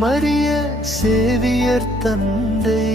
Maria Xavier தந்தை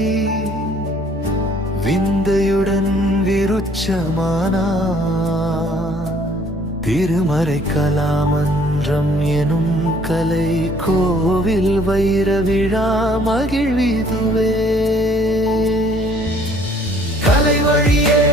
விந்தையுடன் விருட்சமானார். திருமறை கலாமன்றம் எனும் கலை கோவில் வைர விழா மகிழ்விதுவே. கலை வழியே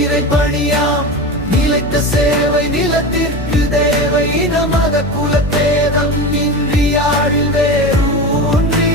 இறைப்பணியாம் நிலைத்த சேவை நிலத்திற்கு தேவை இனமத குலத்தேதம் இன்றியாழில் வேரூன்றி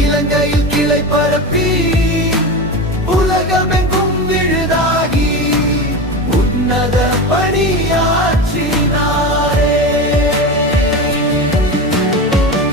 இலங்கையில் கிளை பரப்பி உலகமெங்கும் விழுதாகி உன்னத பணியாற்றினாரே.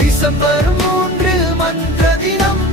டிசம்பர் 3 மன்ற தினம்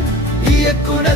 இயக்குனர்